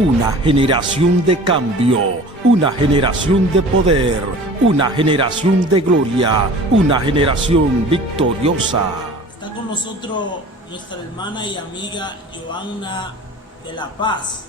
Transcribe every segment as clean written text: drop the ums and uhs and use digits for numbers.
Una generación de cambio, una generación de poder, una generación de gloria, una generación victoriosa. Está con nosotros nuestra hermana y amiga Johanna de La Paz,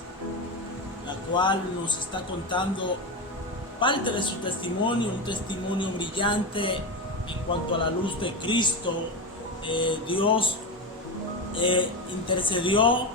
la cual nos está contando parte de su testimonio, un testimonio brillante en cuanto a la luz de Cristo. Dios intercedió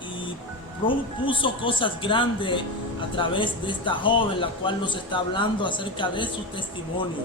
y propuso cosas grandes a través de esta joven, la cual nos está hablando acerca de su testimonio.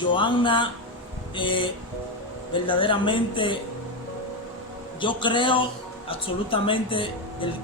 Johanna, verdaderamente yo creo absolutamente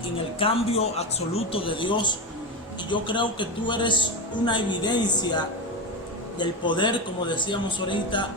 en el cambio absoluto de Dios, y yo creo que tú eres una evidencia del poder, como decíamos ahorita,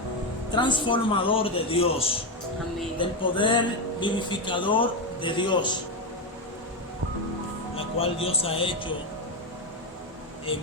transformador de Dios. Amén. Del poder vivificador de Dios, la cual Dios ha hecho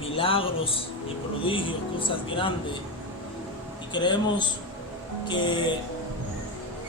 milagros y prodigios, cosas grandes, y creemos que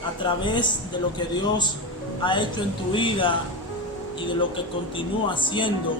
a través de lo que Dios ha hecho en tu vida y de lo que continúa haciendo,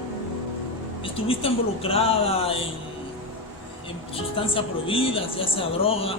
estuviste involucrada en sustancias prohibidas, ya sea droga.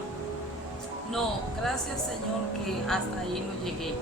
No, gracias Señor que hasta ahí no llegué.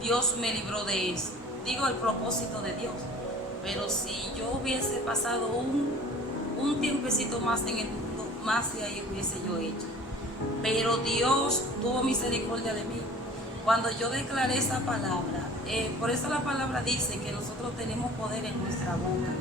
Dios me libró de eso. Digo el propósito de Dios. Pero si yo hubiese pasado un tiempecito más en el mundo, más de ahí hubiese yo hecho. Pero Dios tuvo misericordia de mí. Cuando yo declaré esa palabra, por eso la palabra dice que nosotros tenemos poder en nuestra boca.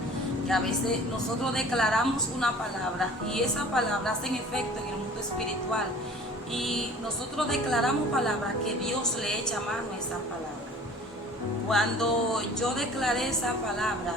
Que a veces nosotros declaramos una palabra y esa palabra hace efecto en el mundo espiritual. Y nosotros declaramos palabras que Dios le echa mano a esa palabra. Cuando yo declaré esa palabra,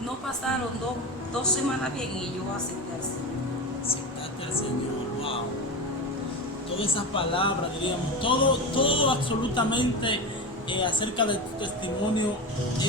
no pasaron dos semanas bien y yo acepté al Señor. Aceptaste al Señor, wow. Todas esas palabras, diríamos, todo absolutamente acerca de tu testimonio.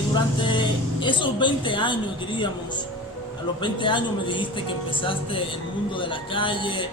Durante esos 20 años, diríamos, a los 20 años me dijiste que empezaste el mundo de la calle,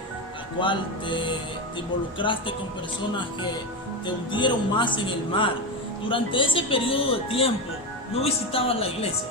cual te involucraste con personas que te hundieron más en el mar. Durante ese periodo de tiempo, ¿no visitabas la iglesia?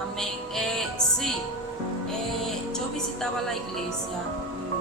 Amén. Sí, yo visitaba la iglesia,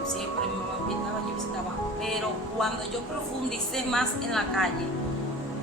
siempre mi mamá invitaba, yo visitaba, pero cuando yo profundicé más en la calle,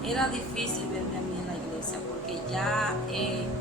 era difícil verme a mí en la iglesia, porque ya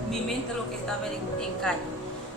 mi mente lo que estaba era en calle,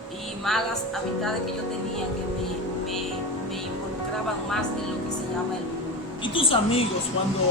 y malas amistades que yo tenía que me involucraban más en lo que se llama el mundo. ¿Y tus amigos cuando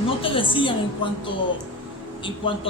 no te decían en cuanto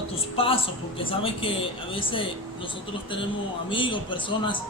a tus pasos? Porque sabes que a veces nosotros tenemos amigos, personas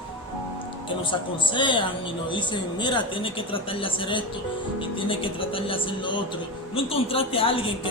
que nos aconsejan y nos dicen, mira, tienes que tratar de hacer esto y tienes que tratar de hacer lo otro. ¿No encontraste a alguien que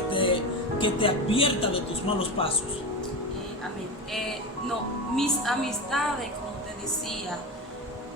te advierta de tus malos pasos? Amén. No, mis amistades, como te decía,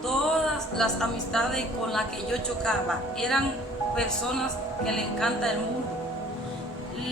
todas las amistades con las que yo chocaba eran personas que le encanta el mundo.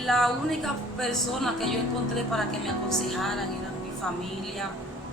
La única persona que yo encontré para que me aconsejaran era mi familia,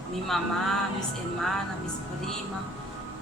mi mamá, mis hermanas, mis primas.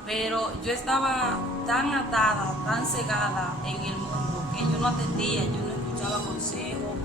Pero yo estaba tan atada, tan cegada en el mundo que yo no atendía, yo no escuchaba consejos,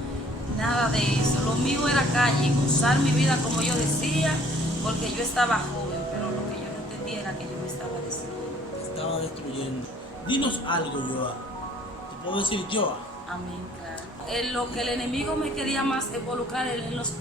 nada de eso. Lo mío era calle, usar mi vida como yo decía, porque yo estaba joven, pero lo que yo no entendía era que yo me estaba destruyendo. Te estaba destruyendo. Dinos algo, Joa. ¿Te puedo decir Joa? Amén, claro. Lo que el enemigo me quería más involucrar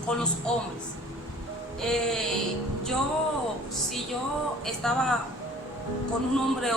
con los hombres. Si yo estaba con un hombre,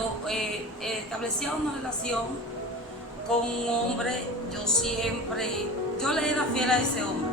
establecía una relación con un hombre, yo le era fiel a ese hombre.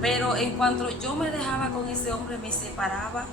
Pero en cuanto yo me dejaba con ese hombre, me separaba.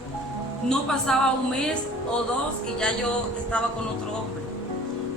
No pasaba un mes o dos y ya yo estaba con otro hombre.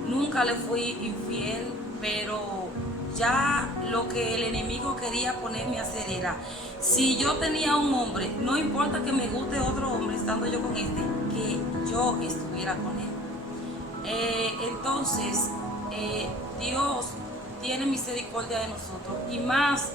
Nunca le fui infiel, pero ya lo que el enemigo quería ponerme a hacer era, si yo tenía un hombre, no importa que me guste otro hombre estando yo con este, que yo estuviera con él. Entonces, Dios tiene misericordia de nosotros, y más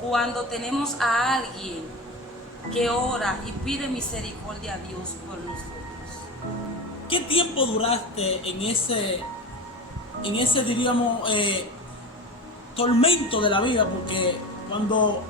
cuando tenemos a alguien que ora y pide misericordia a Dios por nosotros. ¿Qué tiempo duraste en ese diríamos, tormento de la vida? Porque cuando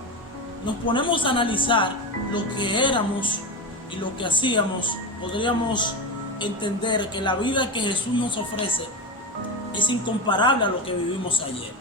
nos ponemos a analizar lo que éramos y lo que hacíamos, podríamos entender que la vida que Jesús nos ofrece es incomparable a lo que vivimos ayer.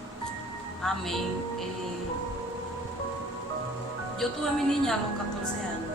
Amén. Yo tuve a mi niña a los 14 años.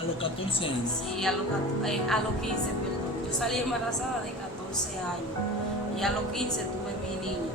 A los 14 años. Sí, a los 15, perdón. Yo salí embarazada de 14 años y a los 15 tuve mi niña.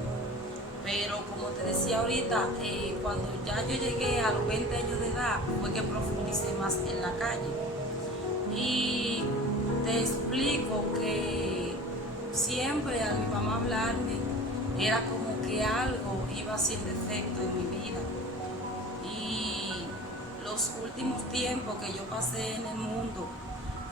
Pero como te decía ahorita, cuando ya yo llegué a los 20 años de edad, fue que profundicé más en la calle. Y te explico que siempre a mi mamá hablarme era como que algo iba haciendo efecto en mi vida. Y los últimos tiempos que yo pasé en el mundo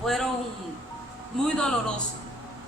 fueron muy dolorosos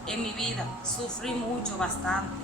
en mi vida. Sufrí mucho, bastante,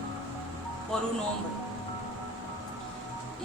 por un hombre.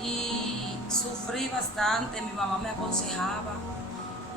Y sufrí bastante, mi mamá me aconsejaba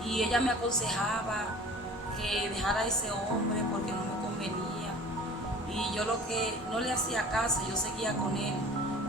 y ella me aconsejaba que dejara a ese hombre porque no me convenía. Y yo lo que no le hacía caso, yo seguía con él.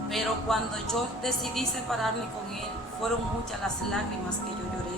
Pero cuando yo decidí separarme con él, fueron muchas las lágrimas que yo lloré.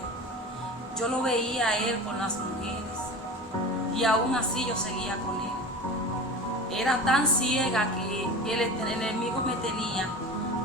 Yo lo veía a él con las mujeres y aún así yo seguía con él. Era tan ciega que el enemigo me tenía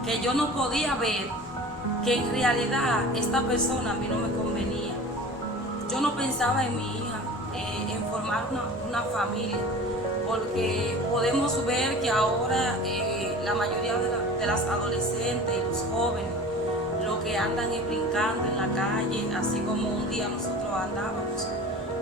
que yo no podía ver que en realidad esta persona a mí no me convenía. Yo no pensaba en mi hija, en formar una familia, porque podemos ver que ahora la mayoría de las adolescentes y los jóvenes lo que andan es brincando en la calle, así como un día nosotros andábamos,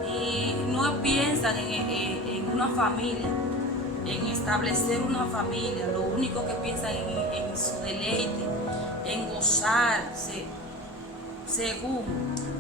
y no piensan en una familia, en establecer una familia. Lo único que piensan en su deleite, en gozarse, según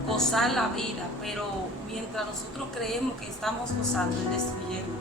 gozar la vida, pero mientras nosotros creemos que estamos gozando, es destruyendo.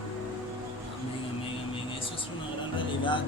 Amén, amén, amén. Eso es una gran realidad.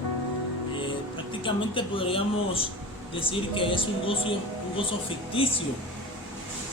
Prácticamente podríamos decir que es un gozo ficticio,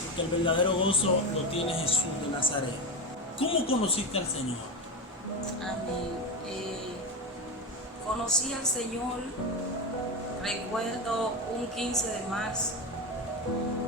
porque el verdadero gozo lo tiene Jesús de Nazaret. ¿Cómo conociste al Señor? Amén. Conocí al Señor, recuerdo un 15 de marzo.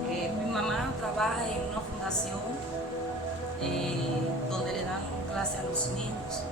Mi mamá trabaja en una fundación donde le dan clase a los niños.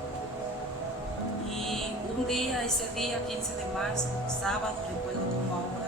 Y un día, ese día 15 de marzo, sábado, recuerdo como ahora,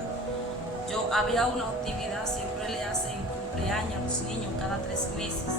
había una actividad, siempre le hacen cumpleaños a los niños cada 3 meses.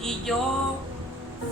Y yo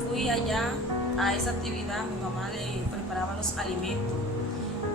fui allá a esa actividad, mi mamá le preparaba los alimentos.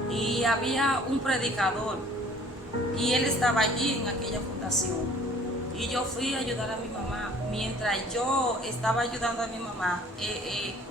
Y había un predicador y él estaba allí en aquella fundación. Y yo fui a ayudar a mi mamá. Mientras yo estaba ayudando a mi mamá,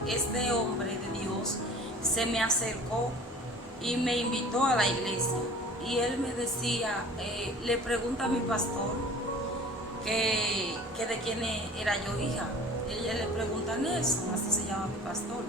este hombre de Dios se me acercó y me invitó a la iglesia. Y él me decía, le pregunta a mi pastor que de quién era yo hija. Ella le pregunta a Nelson, así se llama mi pastor,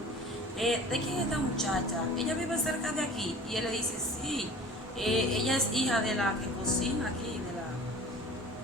¿de quién es esta muchacha? ¿Ella vive cerca de aquí? Y él le dice, sí, ella es hija de la que cocina aquí.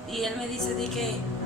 Y él me dice,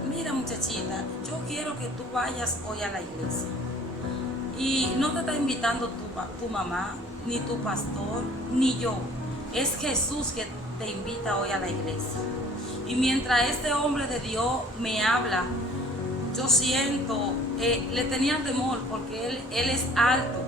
mira muchachita, yo quiero que tú vayas hoy a la iglesia. Y no te está invitando tu mamá, ni tu pastor, ni yo. Es Jesús que te invita hoy a la iglesia. Y mientras este hombre de Dios me habla, yo siento, le tenía temor porque él es alto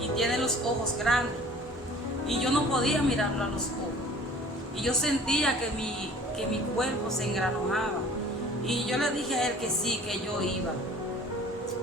y tiene los ojos grandes. Y yo no podía mirarlo a los ojos. Y yo sentía que mi cuerpo se engranojaba. Y yo le dije a él que sí, que yo iba.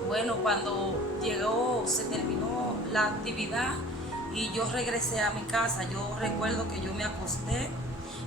Bueno, cuando se terminó la actividad y yo regresé a mi casa, yo recuerdo que yo me acosté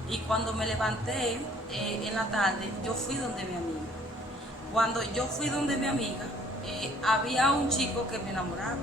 y cuando me levanté en la tarde, yo fui donde mi amiga. Cuando yo fui donde mi amiga, había un chico que me enamoraba.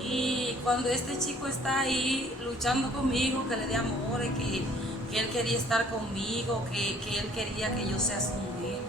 Y cuando este chico está ahí luchando conmigo, que le dé amores, que él quería estar conmigo, que él quería que yo sea su mujer,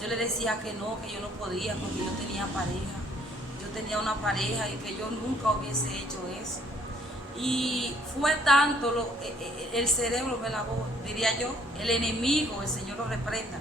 yo le decía que no, que yo no podía porque yo tenía pareja. Yo tenía una pareja y que yo nunca hubiese hecho eso. Y fue tanto, el cerebro me lavó, diría yo, el enemigo, el Señor lo reprenda.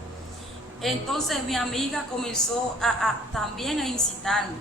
Entonces mi amiga comenzó también a incitarme,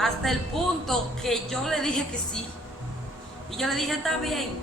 hasta el punto que yo le dije que sí. Y yo le dije, está bien.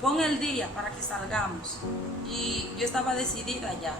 pon el día para que salgamos. Y yo estaba decidida ya.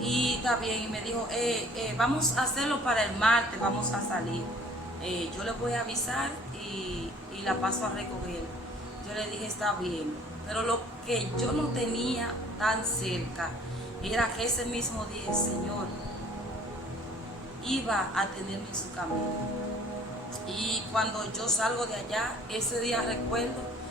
Y está bien, y me dijo, vamos a hacerlo para el martes, vamos a salir. Yo le voy a avisar y la paso a recoger. Yo le dije, está bien. Pero lo que yo no tenía tan cerca era que ese mismo día el Señor iba a tenerme en su camino. Y cuando yo salgo de allá, ese día recuerdo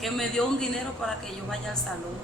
que me dio un dinero para que yo vaya al salón.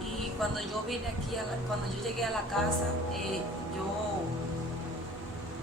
Y cuando yo vine aquí, cuando yo llegué a la casa, yo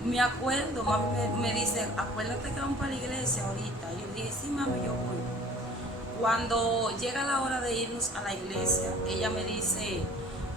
me acuerdo, mami me dice, acuérdate que vamos para la iglesia ahorita. Y yo dije, sí, mami, yo voy. Cuando llega la hora de irnos a la iglesia, ella me dice,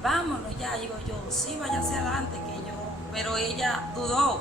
vámonos ya. Digo yo, sí, váyase adelante, que yo. Pero ella dudó,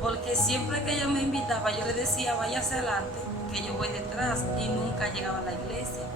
porque siempre que ella me invitaba, yo le decía, váyase adelante, que yo voy detrás, y nunca llegaba a la iglesia.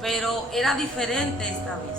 Pero era diferente esta vez,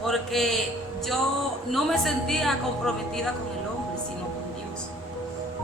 porque yo no me sentía comprometida con el hombre, sino con Dios.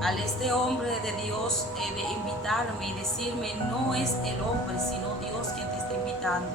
Al este hombre de Dios de invitarme y decirme, no es el hombre, sino Dios quien te está invitando,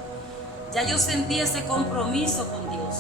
ya yo sentí ese compromiso con Dios,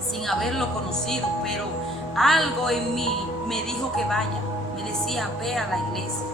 sin haberlo conocido, pero algo en mí me dijo que vaya, me decía, ve a la iglesia.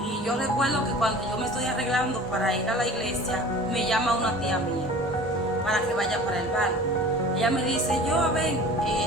Y yo recuerdo que cuando yo me estoy arreglando para ir a la iglesia, me llama una tía mía para que vaya para el bar. Ella me dice, yo ven,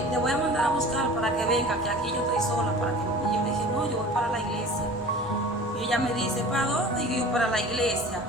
te voy a mandar a buscar para que venga, que aquí yo estoy sola. Y yo dije, no, yo voy para la iglesia. Y ella me dice, ¿para dónde? Y yo, para la iglesia.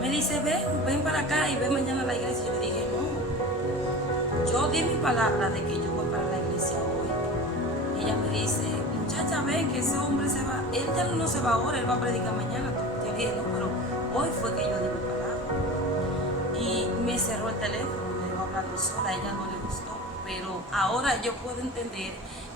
Me dice, ven para acá y ven mañana a la iglesia. Yo le dije, no, yo di mi palabra de que yo voy para la iglesia hoy. Y ella me dice, muchacha, ven, que ese hombre se va, él ya no se va ahora, él va a predicar mañana. Yo dije, no, pero hoy fue que yo di mi palabra. Y me cerró el teléfono, me dejó hablando sola, a ella no le gustó. Pero ahora yo puedo entender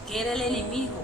que era el enemigo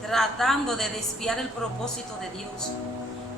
tratando de desviar el propósito de Dios.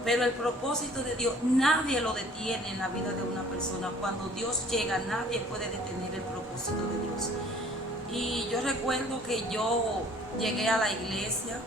Pero el propósito de Dios, nadie lo detiene en la vida de una persona. Cuando Dios llega, nadie puede detener el propósito de Dios. Y yo recuerdo que yo llegué a la iglesia,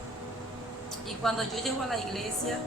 y cuando yo llego a la iglesia,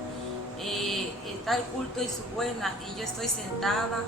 está el culto y su buena, y yo estoy sentada,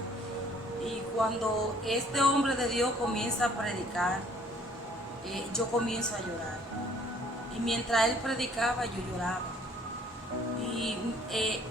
y cuando este hombre de Dios comienza a predicar, yo comienzo a llorar. Y mientras él predicaba, yo lloraba. Y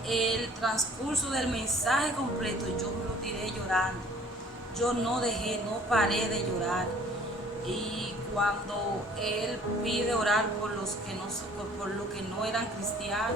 el transcurso del mensaje completo, yo me lo tiré llorando. Yo no paré de llorar. Y cuando él pide orar por los que no eran cristianos,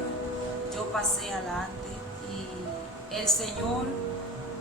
yo pasé adelante y el Señor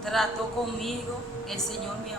trató conmigo, el Señor me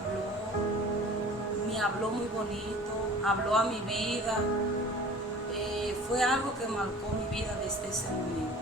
habló muy bonito, habló a mi vida. Fue algo que marcó mi vida desde ese momento.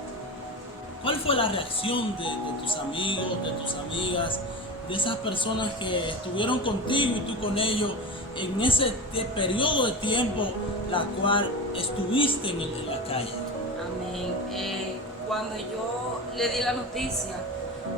¿Cuál fue la reacción de tus amigos, de tus amigas, de esas personas que estuvieron contigo y tú con ellos en ese periodo de tiempo la cual estuviste en la calle? Amén. Cuando yo le di la noticia,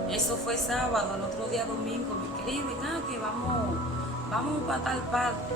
eso fue sábado, el otro día domingo, me escriben, que vamos para tal parte,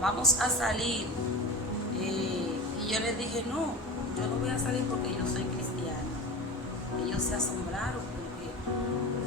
vamos a salir. Y yo les dije, no, yo no voy a salir porque yo soy cristiana. Ellos se asombraron porque,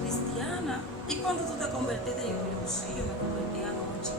cristiana, ¿y cuándo tú te convertiste? Yo sí, yo me convertí anoche.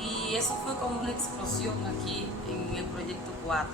Y eso fue como una explosión aquí en el proyecto 4.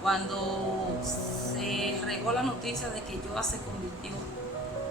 Cuando se regó la noticia de que Joa se convirtió,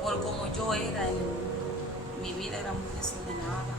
por como yo era, mi vida era muy desordenada.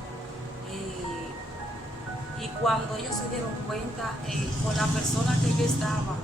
Y cuando ellos se dieron cuenta, con la persona que yo estaba,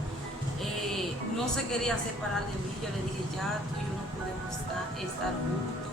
no se quería separar de mí. Yo le dije, ya tú y yo no podemos estar juntos,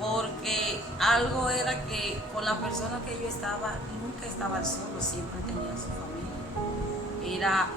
porque algo era que con la persona que yo estaba, nunca estaba solo, siempre tenía su familia. Era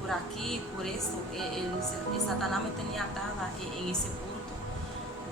por aquí, por eso, el Satanás me tenía atada en ese punto.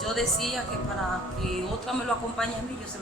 Yo decía que para que otra me lo acompañe a mí, yo se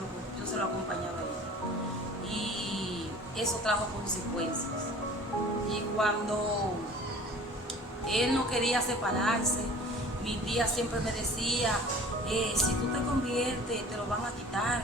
lo acompañaba a ella. Y eso trajo consecuencias. Y cuando él no quería separarse, mi tía siempre me decía, si tú te conviertes, te lo van a quitar.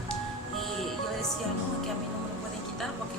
Yo decía, no, es que a mí no me lo pueden quitar porque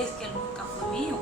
es que nunca fue mío.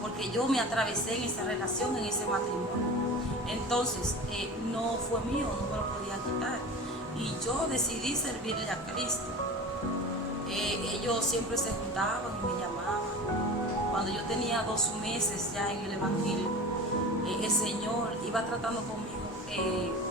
Porque yo me atravesé en esa relación, en ese matrimonio. Entonces, no fue mío, no me lo podía quitar. Y yo decidí servirle a Cristo. Ellos siempre se juntaban y me llamaban. Cuando yo tenía 2 meses ya en el Evangelio, el Señor iba tratando conmigo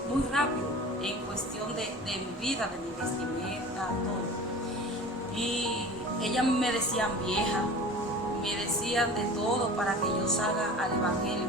muy rápido en cuestión de mi vida, de mi vestimenta, todo. Y ellas me decían vieja, me decían de todo para que yo salga al Evangelio.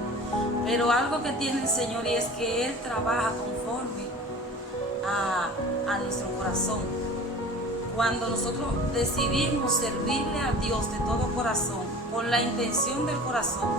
Pero algo que tiene el Señor y es que Él trabaja conforme a nuestro corazón. Cuando nosotros decidimos servirle a Dios de todo corazón, con la intención del corazón,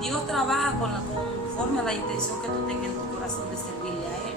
Dios trabaja conforme a la intención que tú tengas en tu corazón de servirle a Él.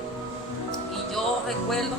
Y yo recuerdo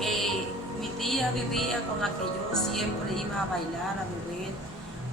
que mi tía vivía con la que yo siempre iba a bailar, a beber.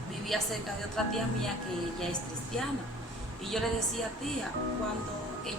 Vivía cerca de otra tía mía que ella es cristiana. Y yo le decía, tía, cuando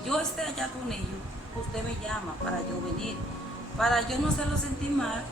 yo esté allá con ellos, usted me llama para yo venir. Para yo no hacerlo sentir mal,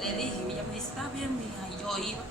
le dije, y ella me dice, está bien, mija, y yo iba.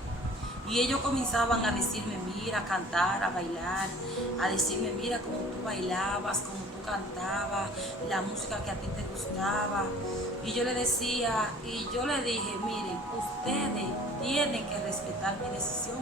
Y ellos comenzaban a decirme, mira, a cantar, a bailar, a decirme, mira cómo tú bailabas, cómo tú cantabas, la música que a ti te gustaba. Y yo le decía, y yo le dije, miren, ustedes tienen que respetar mi decisión.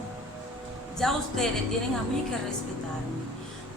Ya ustedes tienen a mí que respetarme,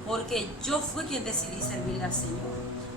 porque yo fui quien decidí servirle al Señor.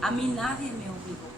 A mí nadie me obligó.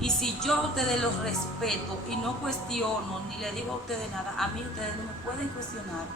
Y si yo a ustedes los respeto y no cuestiono, ni le digo a ustedes nada, a mí ustedes no me pueden cuestionar,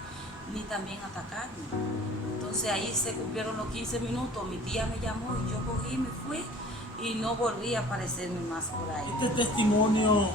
ni también atacarme. Entonces ahí se cumplieron los 15 minutos, mi tía me llamó y yo cogí y me fui y no volví a aparecerme más por ahí. Este testimonio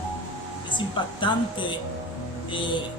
es impactante,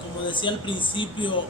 como decía al principio,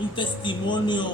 un testimonio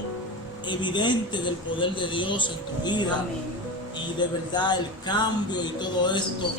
evidente del poder de Dios en tu vida. Amén. Y de verdad el cambio y todo esto.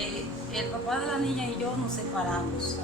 El papá de la niña y yo nos separamos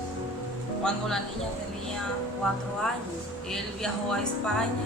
cuando la niña tenía 4 años. Él viajó a España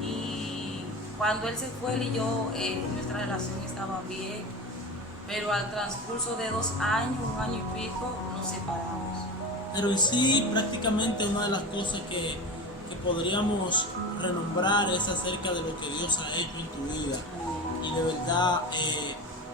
y cuando él se fue, él y yo, nuestra relación estaba bien, pero al transcurso de 2 años, 1 año y pico, nos separamos. Pero en sí, prácticamente una de las cosas que podríamos renombrar es acerca de lo que Dios ha hecho en tu vida. Y de verdad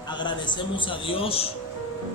agradecemos a Dios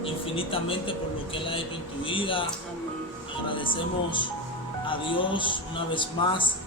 infinitamente por lo que Él ha hecho en tu vida. Agradecemos a Dios una vez más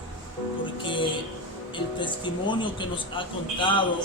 porque el testimonio que nos ha contado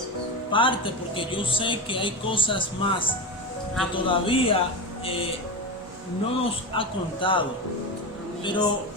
parte, porque yo sé que hay cosas más que todavía no nos ha contado. Pero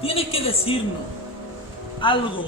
tienes que decirnos algo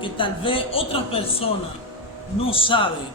que tal vez otra persona no sabe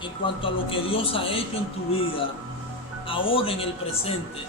en cuanto a lo que Dios ha hecho en tu vida, ahora en el presente,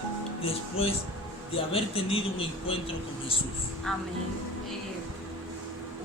después de haber tenido un encuentro con Jesús. Amén.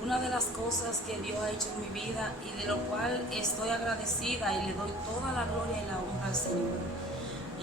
Una de las cosas que Dios ha hecho en mi vida y de lo cual estoy agradecida y le doy toda la gloria y la honra al Señor,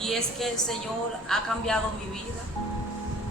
y es que el Señor ha cambiado mi vida.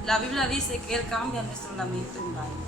La Biblia dice que Él cambia nuestro lamento en baile.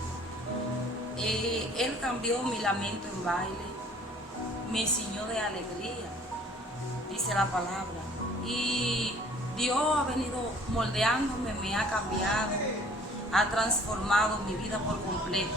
Él cambió mi lamento en baile, me ciñó de alegría, dice la palabra. Y Dios ha venido moldeándome, me ha cambiado, ha transformado mi vida por completo.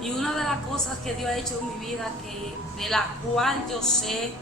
Y una de las cosas que Dios ha hecho en mi vida, de la cual yo sé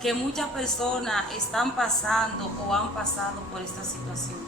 que muchas personas están pasando o han pasado por esta situación,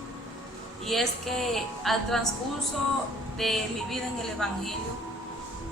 y es que al transcurso de mi vida en el Evangelio,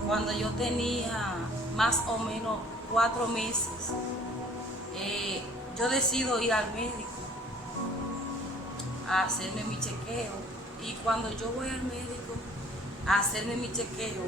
cuando yo tenía más o menos 4 meses, yo decido ir al médico a hacerme mi chequeo. Y cuando yo voy al médico a hacerme mi chequeo,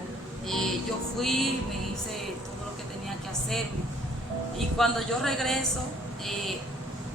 yo fui, me hice todo lo que tenía que hacerme. Y cuando yo regreso,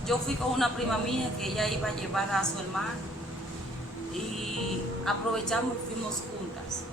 yo fui con una prima mía que ella iba a llevar a su hermano. Y aprovechamos y fuimos juntas.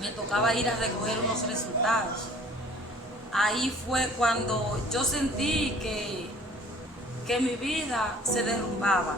Me tocaba ir a recoger unos resultados. Ahí fue cuando yo sentí que mi vida se derrumbaba.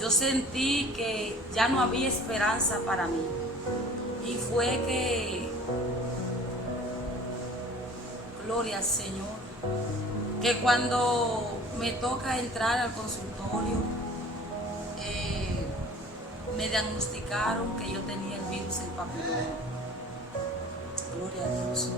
Yo sentí que ya no había esperanza para mí. Y fue que, gloria al Señor, que cuando me toca entrar al consultorio, me diagnosticaron que yo tenía el virus del papiloma. Gloria a Dios.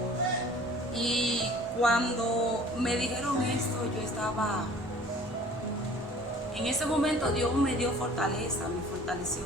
Y cuando me dijeron esto, yo estaba, en ese momento Dios me dio fortaleza, me fortaleció.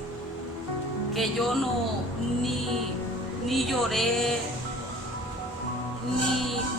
Que yo no, ni lloré,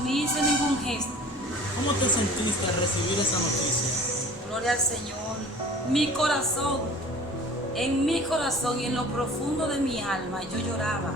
ni hice ningún gesto. ¿Cómo te sentiste al recibir esa noticia? Gloria al Señor. Mi corazón, en mi corazón y en lo profundo de mi alma, yo lloraba.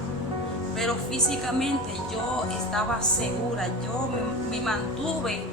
Pero físicamente yo estaba segura, yo me mantuve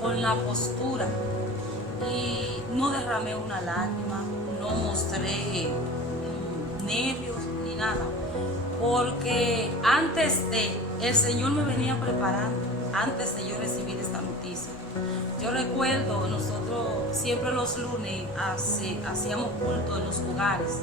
con la postura y no derramé una lágrima, no mostré nervios ni nada, porque el Señor me venía preparando, antes de yo recibir esta noticia. Yo recuerdo, nosotros siempre los lunes hacíamos culto en los hogares,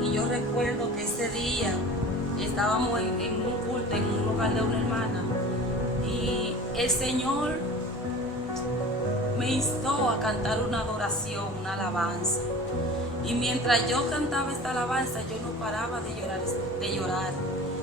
y yo recuerdo que ese día estábamos en un culto en un hogar de una hermana, y el Señor me instó a cantar una adoración, una alabanza. Y mientras yo cantaba esta alabanza, yo no paraba de llorar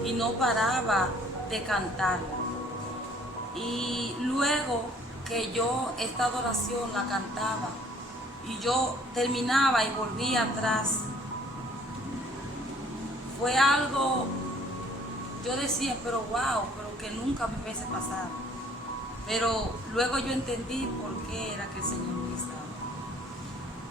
y no paraba de cantar. Y luego que yo esta adoración la cantaba y yo terminaba y volvía atrás, fue algo, yo decía, pero wow, pero que nunca me hubiese pasado. Pero luego yo entendí por qué era que el Señor me estaba.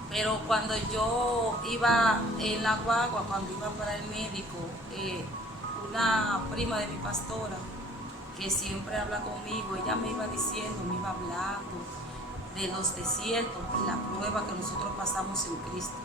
Pero cuando yo iba en la guagua, cuando iba para el médico, una prima de mi pastora, que siempre habla conmigo, ella me iba diciendo, me iba hablando de los desiertos, de la prueba que nosotros pasamos en Cristo.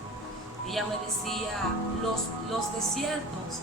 Ella me decía, los desiertos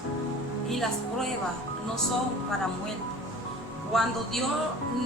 y las pruebas no son para muerte. Cuando Dios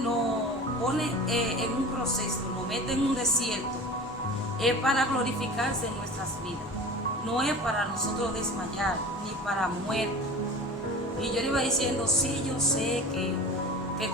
nos pone en un proceso, nos mete en un desierto, es para glorificarse en nuestras vidas. No es para nosotros desmayar, ni para muerte. Y yo le iba diciendo, sí, yo sé que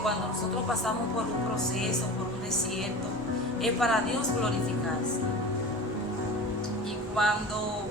cuando nosotros pasamos por un proceso, por un desierto, es para Dios glorificarse. Y cuando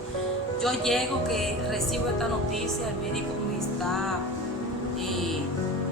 yo llego, que recibo esta noticia, el médico me está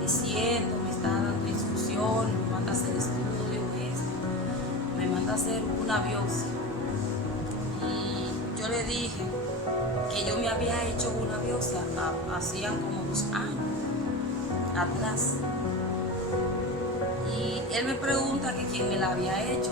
diciendo, me está dando instrucciones, me manda a hacer estudios, me manda a hacer una biopsia. Y yo le dije que yo me había hecho una biopsia hacían como 2 años atrás. Y él me pregunta que quién me la había hecho.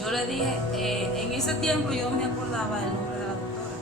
Yo le dije, en ese tiempo yo no me acordaba del nombre de la doctora,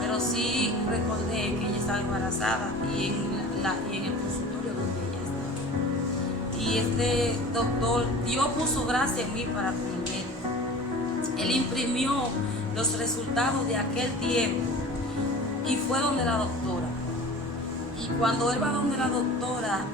pero sí recordé que ella estaba embarazada y en el consultorio donde ella estaba. Y este doctor, Dios puso gracia en mí para aprender. Él imprimió los resultados de aquel tiempo y fue donde la doctora. Y cuando él va donde la doctora,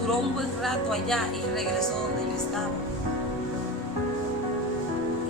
duró un buen rato allá y regresó donde él estaba.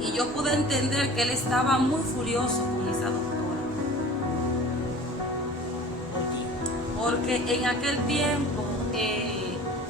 Y yo pude entender que él estaba muy furioso con esa doctora. Porque en aquel tiempo,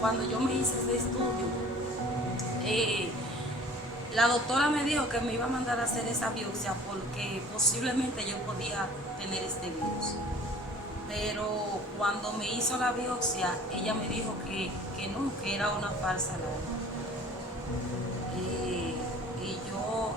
cuando yo me hice ese estudio, la doctora me dijo que me iba a mandar a hacer esa biopsia porque posiblemente yo podía tener este virus. Pero cuando me hizo la biopsia, ella me dijo que no, que era una falsa alarma. Y yo,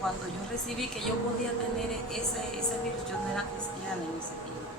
cuando yo recibí que yo podía tener ese virus, yo no era cristiana en ese tiempo.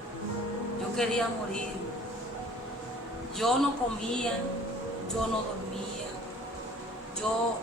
Yo quería morir. Yo no comía, yo no dormía, yo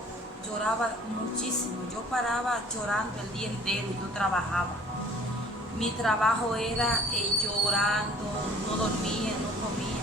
lloraba muchísimo. Yo paraba llorando el día entero y yo trabajaba. Mi trabajo era llorando, no dormía, no comía.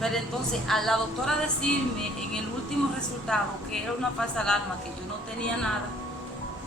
Pero entonces, a la doctora decirme en el último resultado que era una falsa alarma, que yo no tenía nada,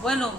bueno,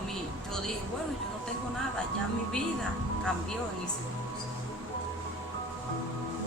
yo dije, bueno, yo no tengo nada, ya mi vida cambió en ese momento.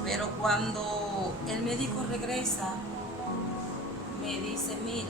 Pero cuando el médico regresa, me dice, mira,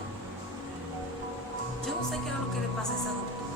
yo no sé qué era lo que le pasa a esa doctora.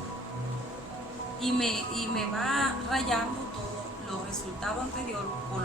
Y me va rayando todos los resultados anteriores con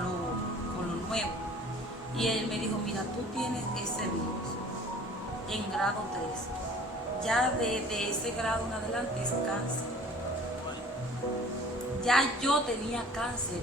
lo nuevo. Y él me dijo, mira, tú tienes ese virus en grado 3. Ya de ese grado en adelante es cáncer. Ya yo tenía cáncer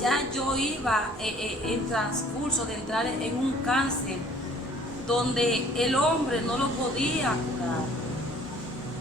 ya yo iba en transcurso de entrar en un cáncer donde el hombre no lo podía curar.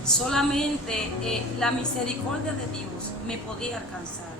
Solamente la misericordia de Dios me podía alcanzar.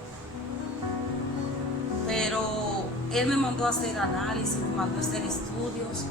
Pero Él me mandó a hacer análisis, me mandó a hacer estudios.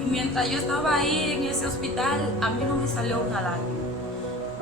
Y mientras yo estaba ahí en ese hospital, a mí no me salió una lágrima.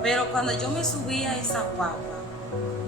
Pero cuando yo me subí a esa guagua,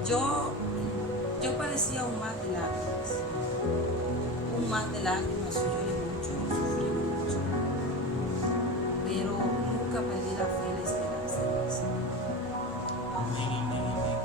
yo padecía un mar de lágrimas. Un mar de lágrimas, yo lloré mucho, yo sufrí mucho. Pero nunca perdí la fe y la esperanza en eso. Amén, amén, amén.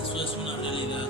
Eso es una realidad.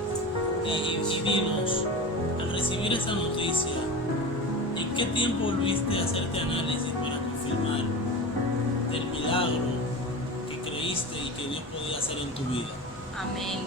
Y dinos, al recibir esa noticia, ¿en qué tiempo volviste a hacerte análisis para confirmar del milagro que creíste y que Dios podía hacer en tu vida? Amén.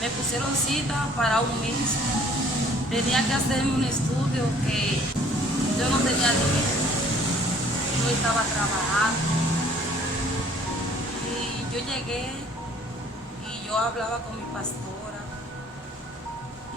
Me pusieron cita para un mes. Tenía que hacerme un estudio que yo no tenía dinero. Yo estaba trabajando. Y yo llegué y yo hablaba con mi pastora.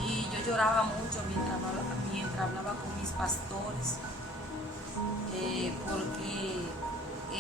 Y yo lloraba mucho mientras hablaba con mis pastores. Porque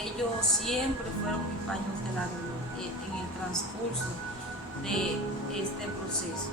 ellos siempre fueron mis paños de lágrimas en el transcurso de este proceso.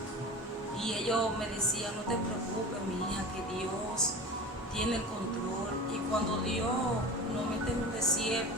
Y ellos me decían, no te preocupes, mi hija, que Dios tiene el control. Y cuando Dios nos mete en un desierto,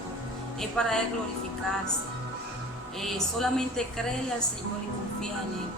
es para Él glorificarse. Solamente créele al Señor y confía en Él.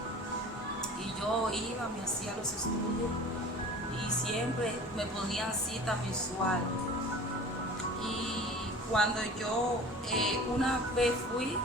Y yo iba, me hacía los estudios y siempre me ponían cita mensual. Y cuando yo una vez fui,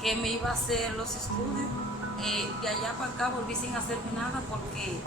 que me iba a hacer los estudios, de allá para acá volví sin hacerme nada porque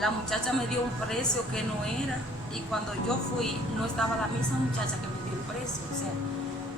la muchacha me dio un precio que no era, y cuando yo fui no estaba la misma muchacha que me dio el precio. O sea,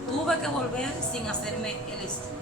tuve que volver sin hacerme el estudio.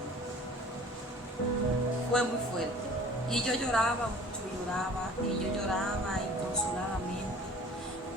Fue muy fuerte. Y yo lloraba mucho, lloraba inconsoladamente,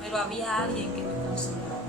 pero había alguien que me consolaba.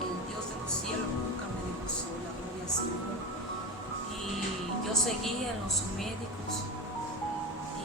El Dios de los cielos nunca me dejó sola, gloria al Señor. Y yo seguía en los médicos,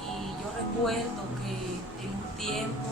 y yo recuerdo que en un tiempo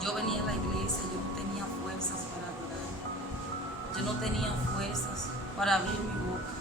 yo venía a la iglesia, yo no tenía fuerzas para adorar, yo no tenía fuerzas para abrir mi boca.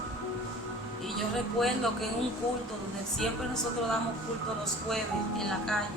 Y yo recuerdo que en un culto donde siempre nosotros damos culto los jueves en la calle,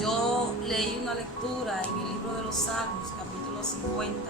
yo leí una lectura en el libro de los Salmos, capítulo 50,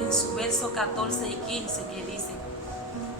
en su verso 14 y 15, que dice: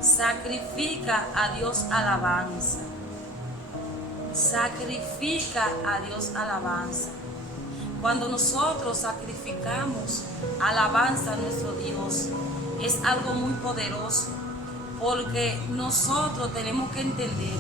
sacrifica a Dios alabanza, sacrifica a Dios alabanza. Cuando nosotros sacrificamos alabanza a nuestro Dios, es algo muy poderoso, porque nosotros tenemos que entender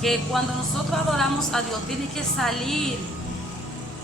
que cuando nosotros adoramos a Dios, tiene que salir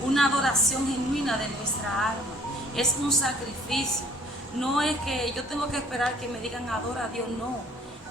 una adoración genuina de nuestra alma. Es un sacrificio. No es que yo tengo que esperar que me digan adora a Dios, no.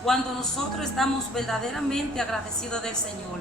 Cuando nosotros estamos verdaderamente agradecidos del Señor,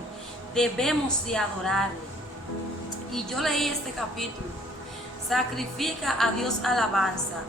debemos de adorarle. Y yo leí este capítulo: sacrifica a Dios alabanza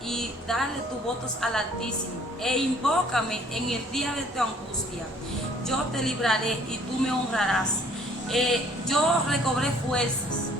y dale tus votos al Altísimo, e invócame en el día de tu angustia. Yo te libraré y tú me honrarás. Yo recobré fuerzas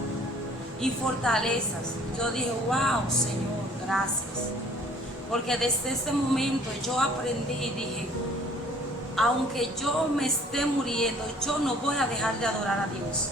y fortalezas. Yo dije, wow, Señor, gracias. Porque desde ese momento yo aprendí y dije, aunque yo me esté muriendo, yo no voy a dejar de adorar a Dios.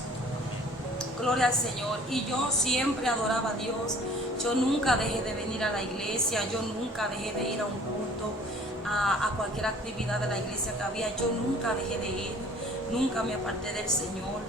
Gloria al Señor. Y yo siempre adoraba a Dios. Yo nunca dejé de venir a la iglesia, yo nunca dejé de ir a un culto, a cualquier actividad de la iglesia que había. Yo nunca dejé de ir, nunca me aparté del Señor.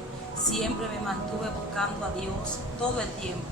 Siempre me mantuve buscando a Dios todo el tiempo.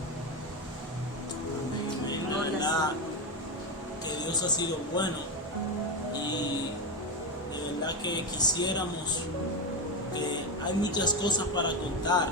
La verdad que Dios ha sido bueno, y de verdad que quisiéramos, que hay muchas cosas para contar.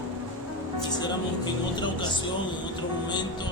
Quisiéramos que en otra ocasión, en otro momento,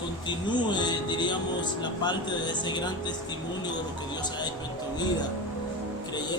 continúe, diríamos, la parte de ese gran testimonio de lo que Dios ha hecho en tu vida.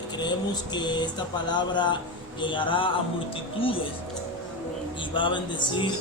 Creemos que esta palabra llegará a multitudes y va a bendecir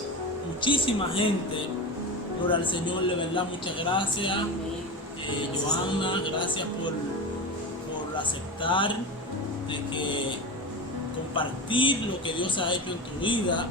muchísima gente. Gloria al Señor, de verdad, muchas gracias. Johanna, gracias por aceptar de que compartir lo que Dios ha hecho en tu vida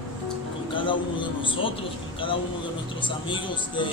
con cada uno de nosotros, con cada uno de nuestros amigos de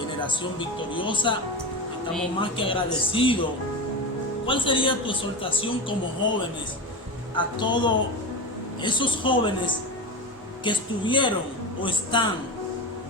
Generación Victoriosa. Estamos más que agradecidos. ¿Cuál sería tu exhortación como jóvenes a todos esos jóvenes que estuvieron o están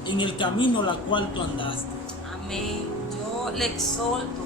en el camino la cual tú andaste? Amén. Yo le exhorto.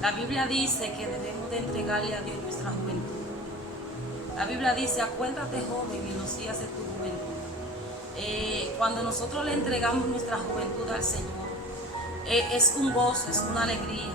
La Biblia dice que debemos de entregarle a Dios nuestra juventud. La Biblia dice, acuérdate joven en los días de tu juventud. Cuando nosotros le entregamos nuestra juventud al Señor, es un gozo, es una alegría,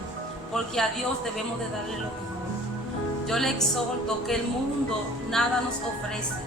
porque a Dios debemos de darle lo mejor. Yo le exhorto que el mundo nada nos ofrece.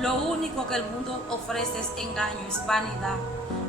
Lo único que el mundo ofrece es engaño, es vanidad,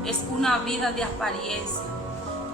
es una vida de apariencia,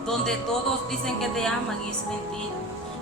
donde todos dicen que te aman y es mentira.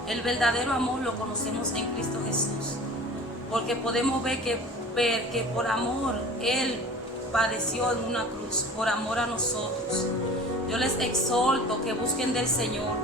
El verdadero amor lo conocemos en Cristo Jesús, porque podemos ver que por amor Él padeció en una cruz, por amor a nosotros. Yo les exhorto que busquen del Señor,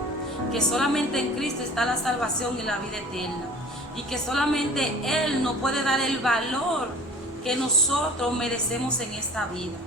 que solamente en Cristo está la salvación y la vida eterna, y que solamente Él nos puede dar el valor que nosotros merecemos en esta vida.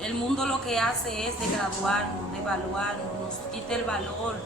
El mundo lo que hace es degradarnos, devaluarnos, nos quita el valor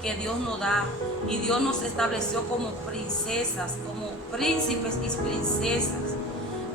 que Dios nos da, y Dios nos estableció como princesas, como príncipes y princesas.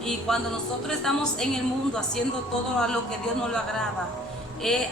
Y cuando nosotros estamos en el mundo haciendo todo a lo que Dios no le agrada,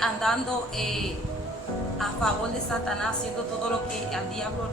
andando a favor de Satanás, haciendo todo lo que al diablo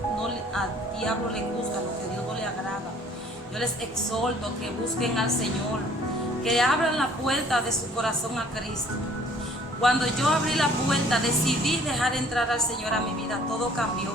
le gusta, lo que Dios no le agrada, yo les exhorto que busquen al Señor, que abran la puerta de su corazón a Cristo. Cuando yo abrí la puerta, decidí dejar entrar al Señor a mi vida, todo cambió.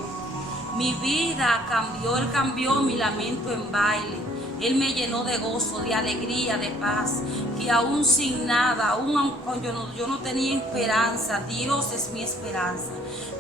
Mi vida cambió, Él cambió mi lamento en baile. Él me llenó de gozo, de alegría, de paz, que aún sin nada, aún cuando yo no tenía esperanza, Dios es mi esperanza.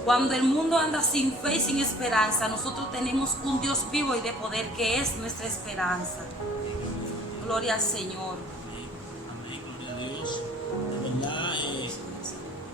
Cuando el mundo anda sin fe y sin esperanza, nosotros tenemos un Dios vivo y de poder que es nuestra esperanza. Gloria al Señor. Amén, gloria a Dios. De verdad,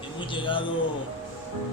hemos llegado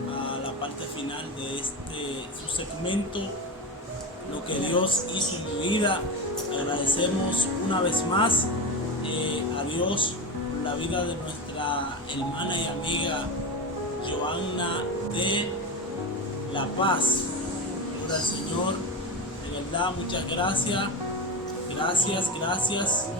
a la parte final de su segmento, lo que Dios hizo en mi vida. Agradecemos una vez más a Dios por la vida de nuestra hermana y amiga Joanna de La Paz. Gloria al Señor, de verdad, muchas gracias. Gracias.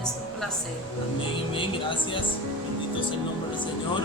Es un placer. Amén, amén, gracias. Bendito sea el nombre del Señor.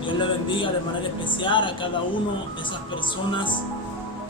Dios le bendiga de manera especial a cada uno de esas personas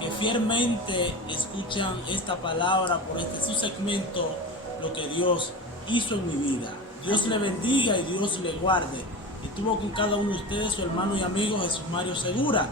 que fielmente escuchan esta palabra por su segmento, lo que Dios hizo en mi vida. Dios le bendiga y Dios le guarde. Estuvo con cada uno de ustedes su hermano y amigo Jesús Mario Segura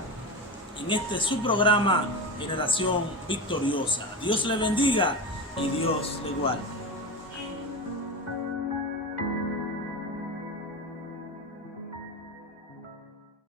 en su programa Generación Victoriosa. Dios le bendiga y Dios le guarde.